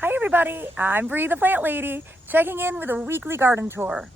Hi everybody, I'm Bree the Plant Lady, checking in with a weekly garden tour.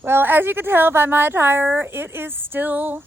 Well, as you can tell by my attire, it is still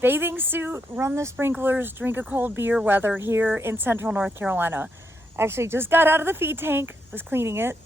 bathing suit, run the sprinklers, drink a cold beer weather here in central North Carolina. Actually just got out of the feed tank, was cleaning it,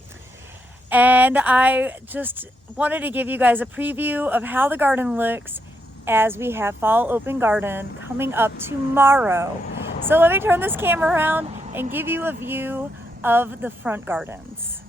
and I just wanted to give you guys a preview of how the garden looks as we have fall open garden coming up tomorrow. So let me turn this camera around and give you a view of the front gardens.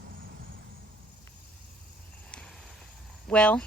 Well,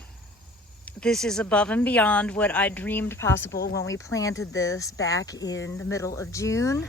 this is above and beyond what I dreamed possible when we planted this back in the middle of June.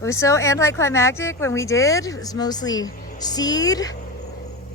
It was so anticlimactic when we did. It was mostly seed,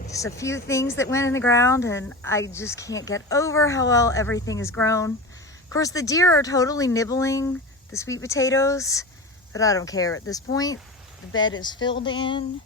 just a few things that went in the ground, and I just can't get over how well everything has grown. Of course, the deer are totally nibbling the sweet potatoes, but I don't care at this point. The bed is filled in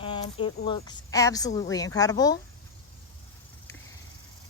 and it looks absolutely incredible.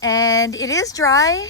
And it is dry.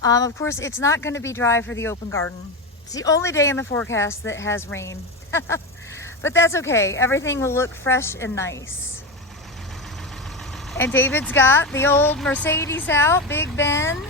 Of course, it's not going to be dry for the open garden. It's the only day in the forecast that has rain. But that's okay. Everything will look fresh and nice. And David's got the old Mercedes out, Big Ben.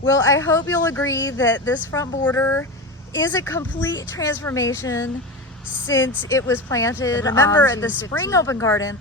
Well, I hope you'll agree that this front border is a complete transformation since it was planted. Remember at the spring open garden,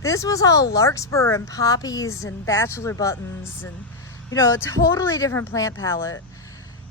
this was all larkspur and poppies and bachelor buttons and, you know, a totally different plant palette.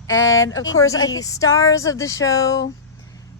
And of course, I think stars of the show,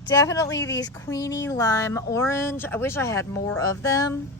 definitely these Queenie Lime Orange. I wish I had more of them.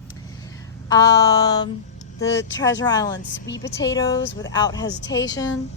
The Treasure Island sweet potatoes without hesitation.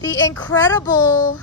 The incredible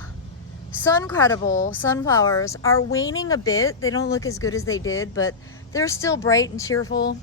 sunflowers are waning a bit. They don't look as good as they did, but they're still bright and cheerful.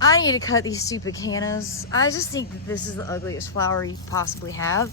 I need to cut these stupid cannas. I just think that this is the ugliest flower you possibly have.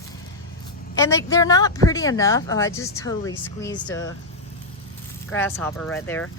And they're not pretty enough. Oh, I just totally squeezed a grasshopper right there.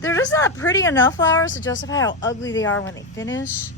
They're just not pretty enough flowers to justify how ugly they are when they finish.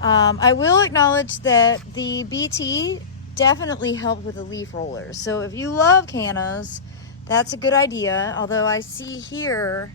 I will acknowledge that the BT definitely helped with the leaf rollers. So if you love cannas, that's a good idea. Although I see here,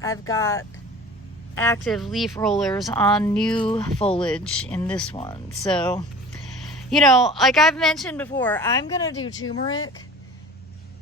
I've got active leaf rollers on new foliage in this one. So, you know, like I've mentioned before, I'm gonna do turmeric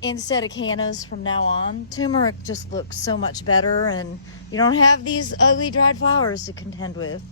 instead of cannas from now on. Turmeric just looks so much better and you don't have these ugly dried flowers to contend with.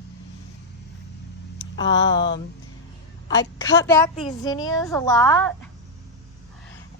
I cut back these zinnias a lot,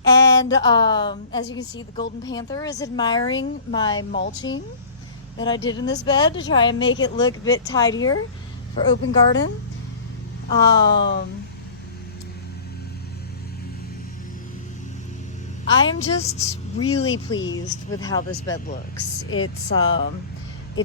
and as you can see, the golden panther is admiring my mulching that I did in this bed to try and make it look a bit tidier for open garden. I am just really pleased with how this bed looks. It's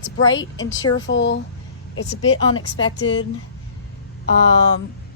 bright and cheerful. It's a bit unexpected.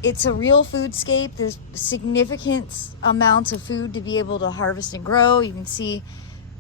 It's a real foodscape. There's significant amounts of food to be able to harvest and grow. You can see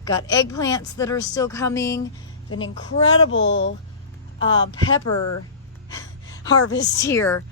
got eggplants that are still coming. An incredible pepper harvest here.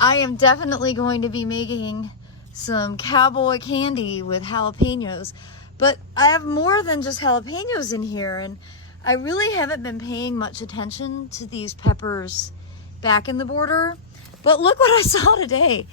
I am definitely going to be making some cowboy candy with jalapenos, but I have more than just jalapenos in here, and I really haven't been paying much attention to these peppers back in the border. But look what I saw today.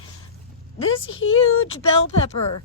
This huge bell pepper.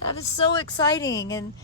That is so exciting. And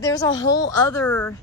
there's a whole other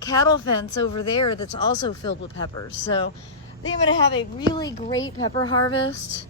cattle fence over there that's also filled with peppers. So I think I'm gonna have a really great pepper harvest.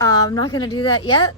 I'm not gonna do that yet.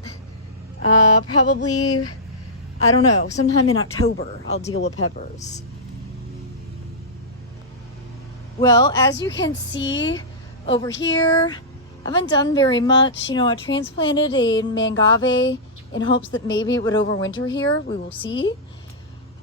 Probably, I don't know, sometime in October I'll deal with peppers. Well, as you can see over here, I haven't done very much. You know, I transplanted a mangave in hopes that maybe it would overwinter here. We will see.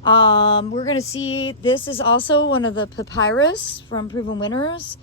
We're gonna see, this is also one of the papyrus from Proven Winners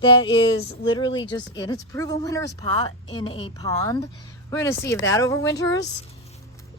that is literally just in its Proven Winners pot in a pond. We're gonna see if that overwinters.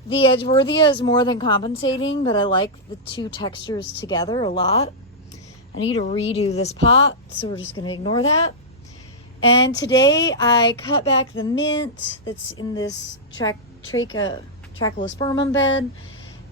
The Edgeworthia is more than compensating, but I like the two textures together a lot. I need to redo this pot, so we're just gonna ignore that. And today I cut back the mint that's in this Trachelospermum bed.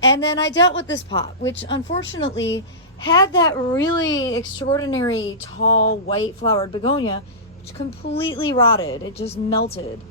And then I dealt with this pot, which unfortunately had that really extraordinary tall white flowered begonia, which completely rotted. It just melted,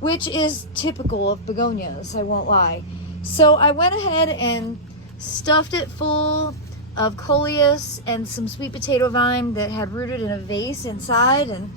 which is typical of begonias, I won't lie. So I went ahead and stuffed it full of coleus and some sweet potato vine that had rooted in a vase inside, and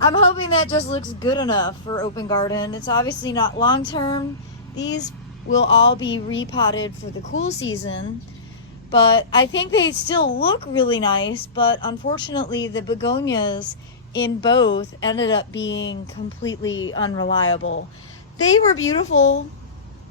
I'm hoping that just looks good enough for open garden. It's obviously not long term. These will all be repotted for the cool season, but I think they still look really nice. But unfortunately, the begonias in both ended up being completely unreliable. They were beautiful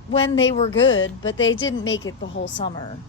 when they were good, but they didn't make it the whole summer.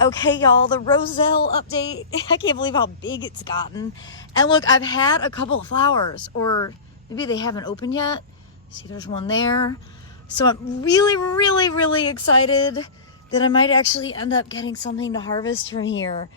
Okay, y'all, the Roselle update. I can't believe how big it's gotten. And look, I've had a couple of flowers, or maybe they haven't opened yet. See, there's one there. So I'm really excited that I might actually end up getting something to harvest from here.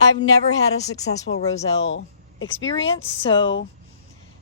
I've never had a successful Roselle experience, so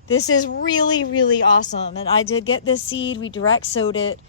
this is really awesome. And I did get this seed. We direct sowed it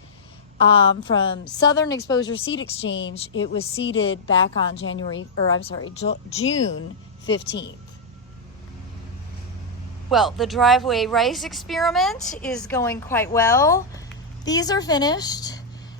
from Southern Exposure Seed Exchange. It was seeded back on June 15th. Well, the driveway rice experiment is going quite well. These are finished,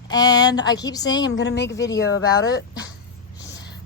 and I keep saying I'm gonna make a video about it.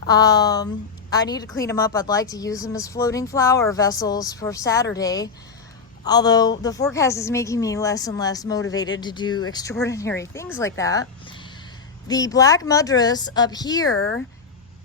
I need to clean them up. I'd like to use them as floating flower vessels for Saturday. Although the forecast is making me less and less motivated to do extraordinary things like that. The black madras up here,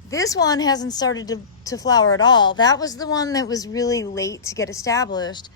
this one hasn't started to flower at all. That was the one that was really late to get established.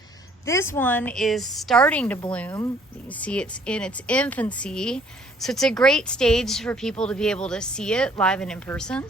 This one is starting to bloom. You can see it's in its infancy. So it's a great stage for people to be able to see it live and in person.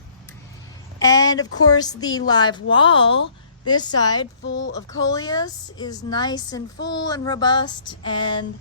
And of course, the live wall, this side full of coleus, is nice and full and robust, and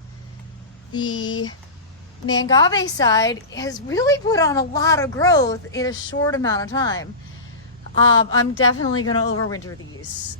the mangave side has really put on a lot of growth in a short amount of time. I'm definitely gonna overwinter these.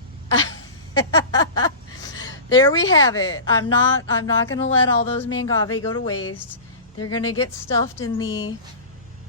There we have it. I'm not gonna let all those mangave go to waste. They're gonna get stuffed in the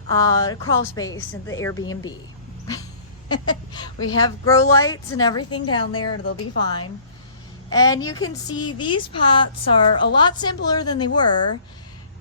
crawl space in the Airbnb. We have grow lights and everything down there, and they'll be fine. And you can see these pots are a lot simpler than they were.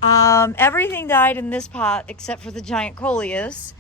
Everything died in this pot except for the giant coleus.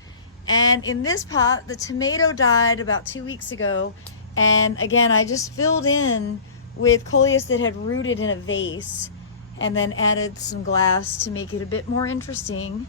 And in this pot, the tomato died about 2 weeks ago. And again, I just filled in with coleus that had rooted in a vase, and then added some glass to make it a bit more interesting.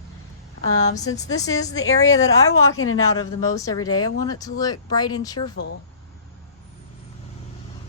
Since this is the area that I walk in and out of the most every day, I want it to look bright and cheerful.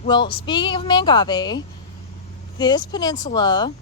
Well, speaking of mangave, this peninsula,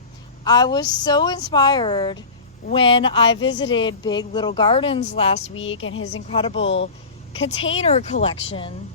I was so inspired when I visited Big Little Gardens last week and his incredible container collection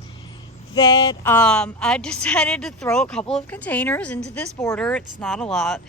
that I decided to throw a couple of containers into this border. It's not a lot.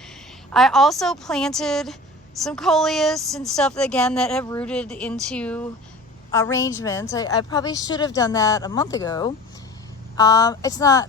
I also planted some coleus and stuff, again, that have rooted into arrangements. I probably should have done that a month ago. It's not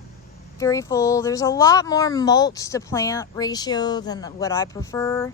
very full. There's a lot more mulch to plant ratio than what I prefer.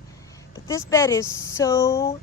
But this bed is so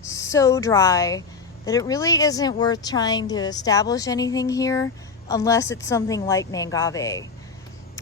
dry that it really isn't worth trying to establish anything here unless it's something like mangave.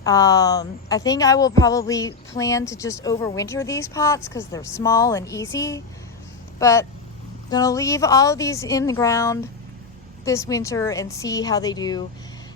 I think I will probably plan to just overwinter these pots because they're small and easy, but I'm gonna leave all of these in the ground this winter and see how they do.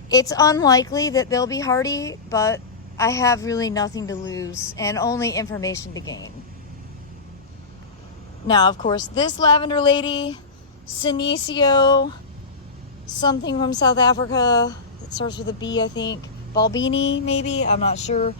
It's unlikely that they'll be hardy, but I have really nothing to lose and only information to gain. Now, of course, this lavender lady, Senecio, something from South Africa, it starts with a B, I think. Balbini, maybe, I'm not sure.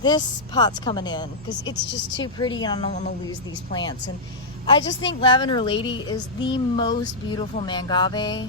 This pot's coming in because it's just too pretty and I don't want to lose these plants. And I just think Lavender Lady is the most beautiful mangave. I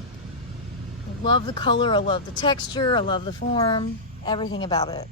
love the color, I love the texture, I love the form, everything about it.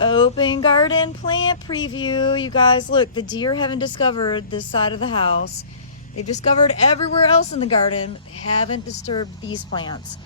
Open garden plant preview. You guys, look, the deer haven't discovered this side of the house. They've discovered everywhere else in the garden, but they haven't disturbed these plants.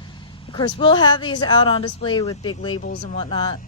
Of course, we'll have these out on display with big labels and whatnot.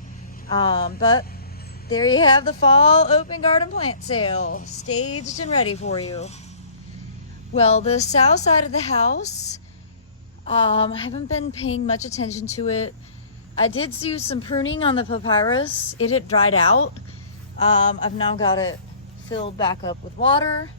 But there you have the fall open garden plant sale, staged and ready for you. Well, the south side of the house, I haven't been paying much attention to it. I did do some pruning on the papyrus. It had dried out. I've now got it filled back up with water.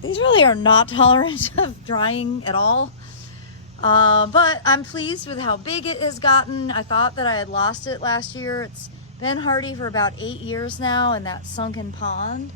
These really are not tolerant of drying at all. But I'm pleased with how big it has gotten. I thought that I had lost it last year. It's been hardy for about 8 years now in that sunken pond.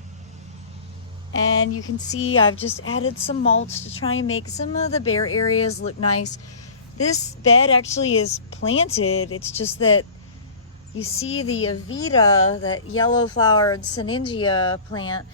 And you can see I've just added some mulch to try and make some of the bare areas look nice. This bed actually is planted. It's just that you see the Avita, that yellow flowered Syningia plant,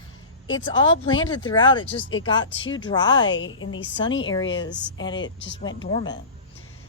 it's all planted throughout. It got too dry in these sunny areas and it just went dormant.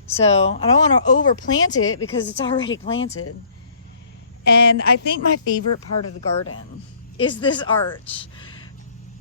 So I don't want to overplant it because it's already planted. And I think my favorite part of the garden is this arch.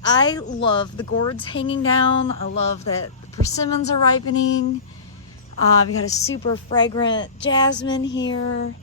I love the gourds hanging down. I love that the persimmons are ripening. We got a super fragrant jasmine here.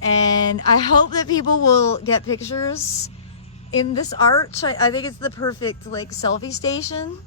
And I hope that people will get pictures in this arch. I think it's the perfect like selfie station.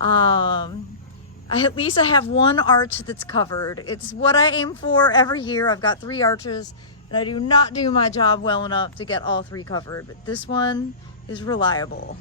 At least I have one arch that's covered. It's what I aim for every year. I've got 3 arches and I do not do my job well enough to get all 3 covered, but this one is reliable.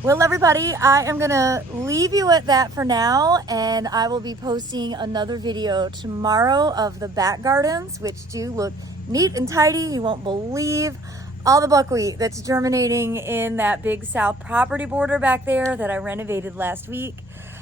Well, everybody, I am gonna leave you at that for now, and I will be posting another video tomorrow of the back gardens, which do look neat and tidy. You won't believe all the buckwheat that's germinating in that big south property border back there that I renovated last week.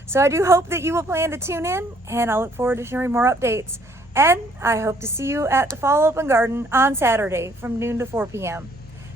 So I do hope that you will plan to tune in, and I look forward to sharing more updates. And I hope to see you at the Fall Open Garden on Saturday from noon to 4 p.m.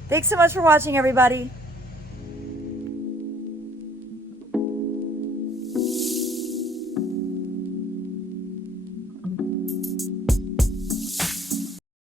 Thanks so much for watching, everybody.